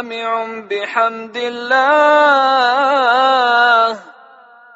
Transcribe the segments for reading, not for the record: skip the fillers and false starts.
جامع بحمد الله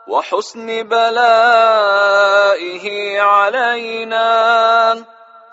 وحسن بلائه علينا.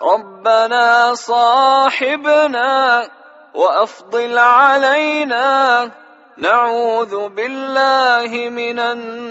ربنا صاحبنا وأفضل علينا، نعوذ بالله من النار.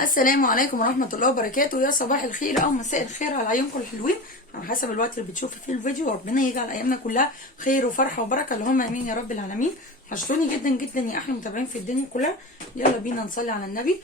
السلام عليكم ورحمة الله وبركاته. يا صباح الخير أو مساء الخير على عيونكم الحلوين على حسب الوقت اللي بتشوفوا فيه الفيديو. وربنا يجعل أيامنا كلها خير وفرحة وبركة، اللهم آمين يا رب العالمين. وحشتوني جدا جدا يا أحلى متابعين في الدنيا كلها. يلا بينا نصلي على النبي.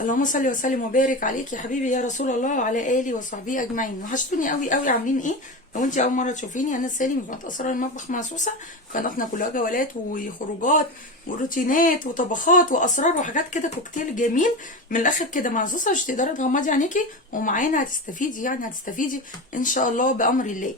اللهم صل وسلم وبارك عليك يا حبيبي يا رسول الله وعلى آله وصحبه أجمعين. وحشتوني قوي قوي. عاملين إيه؟ لو انت اول مره تشوفيني، انا سالم بتاعت اسرار المطبخ مع سوسه. قناتنا كلها جولات وخروجات وروتينات وطبخات واسرار وحاجات كده، كوكتيل جميل من الاخر كده مع سوسه. مش تقدري تغمضي عينيكي ومعانا هتستفيدي، يعني هتستفيدي ان شاء الله بامر الله.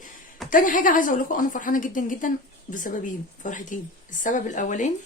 تاني حاجه عايزه اقول لكم، انا فرحانه جدا جدا بسببين، فرحتين. السبب الاولاني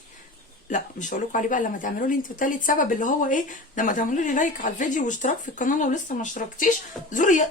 لا مش هقول لكم عليه بقى لما تعملوا لي انتوا تالت سبب، اللي هو ايه؟ لما تعملوا لي لايك على الفيديو واشتراك في القناه لو لسه ما اشتركتيش. زوري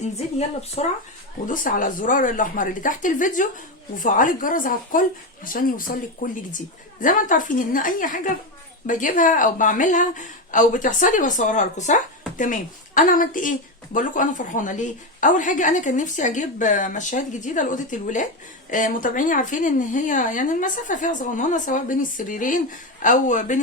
انزلي يلا بسرعه ودوسي على الزرار الاحمر اللي تحت الفيديو وفعلي الجرس على الكل عشان يوصل لك كل جديد. زي ما انتوا عارفين ان اي حاجه بجيبها او بعملها او بتحصل لي بصورها لكم، صح؟ تمام. انا عملت ايه؟ بقول لكم انا فرحانه ليه. اول حاجه انا كان نفسي اجيب مشايات جديده لاوضه الولاد. متابعيني عارفين ان هي يعني المسافه فيها صغننه، سواء بين السريرين او بين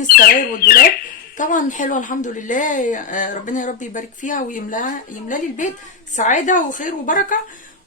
السراير والدولاب. طبعا حلوه الحمد لله. ربنا يا رب يبارك فيها ويملى لي البيت سعاده وخير وبركه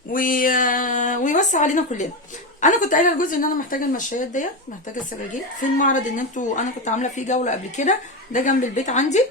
ويوسع علينا كلنا. انا كنت قايله لجوزي ان انا محتاجه المشايات ديت، محتاجه السجاجيد في المعرض ان انا كنت عامله فيه جوله قبل كده، ده جنب البيت عندي.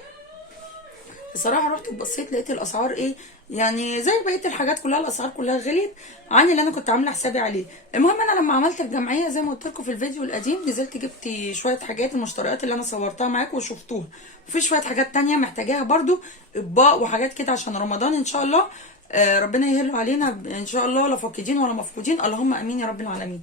بصراحه رحت بصيت لقيت الاسعار ايه، يعني زي بقيه الحاجات كلها الاسعار كلها غليت عن اللي انا كنت عامله حسابي عليه. المهم انا لما عملت الجمعيه زي ما قلت لكم في الفيديو القديم، نزلت جبت شويه حاجات، المشتريات اللي انا صورتها معاكم وشفتوها، وفي شويه حاجات تانية محتاجاها برده، اطباق وحاجات كده عشان رمضان ان شاء الله. ربنا يهله علينا ان شاء الله، لا فاقدين ولا مفقودين، اللهم امين يا رب العالمين.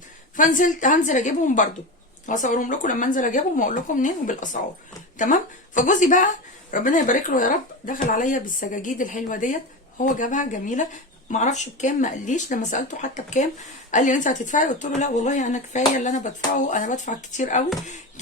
هنزل اجيبهم برده، هصورهم لكم لما انزل اجيبهم واقول لكم منين وبالاسعار. تمام. فجوزي بقى ربنا يبارك له يا رب دخل عليا بالسجاجيد الحلوه ديت، هو جابها جميله، معرفش بكام، ما قاليش. لما سالته حتى بكام قال لي انت هتدفعي، قلت له لا والله انا كفايه اللي انا بدفعه، انا بدفع كتير قوي،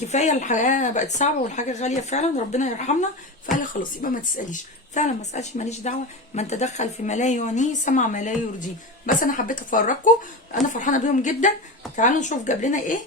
كفايه الحياه بقت صعبه والحاجه غاليه فعلا، ربنا يرحمنا. فقال لي خلاص يبقى ما تساليش. فعلا ما اسالش، ماليش دعوه، من تدخل في ما لا يعنيه سمع ما لا يرضيه. بس انا حبيت افرجكم، انا فرحانه بيهم جدا. تعالوا نشوف جاب لنا ايه.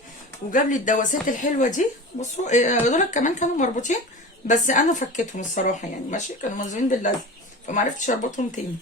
وجاب لي الدواسات الحلوه دي، بصوا دول كمان كانوا مربوطين بس انا فكيتهم الصراحه، يعني ماشي كانوا ملزومين باللزق فما عرفتش اربطهم تاني.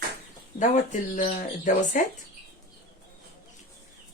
دوت الدواسات.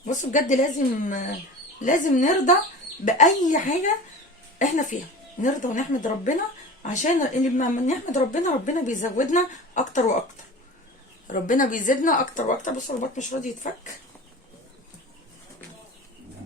بصوا بجد لازم نرضى باي حاجه احنا فيها، نرضى ونحمد ربنا، عشان لما نحمد ربنا بيزودنا اكتر واكتر، ربنا بيزيدنا اكتر واكتر. بصوا الرباط مش راضي يتفك.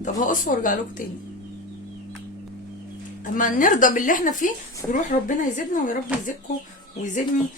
طب هقص وارجع لكم تاني. اما نرضى باللي احنا فيه يروح ربنا يزيدنا، ويا رب يزيدكم ويزيدني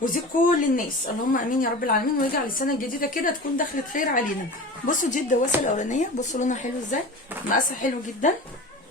ويزيد كل الناس، اللهم امين يا رب العالمين. ويجعل السنه الجديده كده تكون دخلت خير علينا. بصوا دي الدواسه الاولانيه، بصوا لونها حلو ازاي، مقاسها حلو جدا.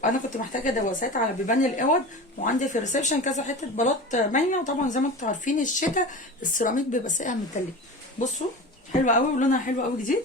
انا كنت محتاجه دواسات على بيبان الاوض، وعندي في الريسبشن كذا حته بلاط باينه. وطبعا زي ما انتم عارفين الشتاء السيراميك بيبقى ساقع من التلاجه. بصوا حلوه قوي ولونها حلو قوي جديد.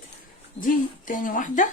دي تاني واحده،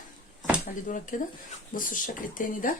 خلي دولك كده. بصوا الشكل التاني ده،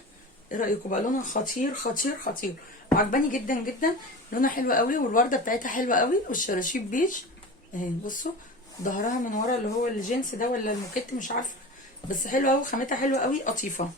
ايه رايكم بقى؟ لونها خطير خطير خطير، وعجباني جدا جدا، لونها حلو قوي، والورده بتاعتها حلوه قوي، والشراشيب بيج اهي. بصوا ظهرها من ورا اللي هو الجنس ده ولا الموكيت مش عارفه، بس حلوه قوي، خامتها حلوه قوي قطيفه.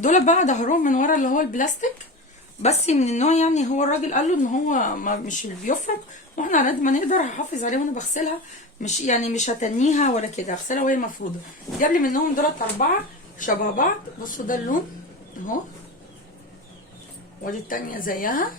دول بقى ظهرهم من ورا اللي هو البلاستيك، بس من النوع يعني هو الراجل قال له ان هو مش اللي بيفرق، واحنا على قد ما نقدر هحافظ عليها وانا بغسلها، مش هتنيها ولا كده، هغسلها وهي مفروضه. جاب لي منهم دولت 4 شبه بعض. بصوا ده اللون اهو، ودي التانية زيها،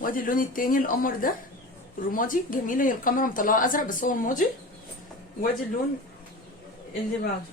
وادي اللون التاني القمر ده الرمادي، جميله. هي الكاميرا مطلعه ازرق بس هو رمادي. وادي اللون اللي بعده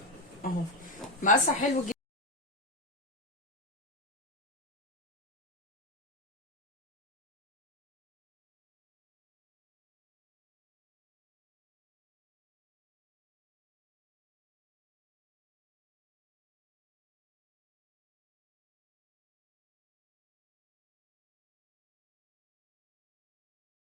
اهو، مقاسها حلو جدا.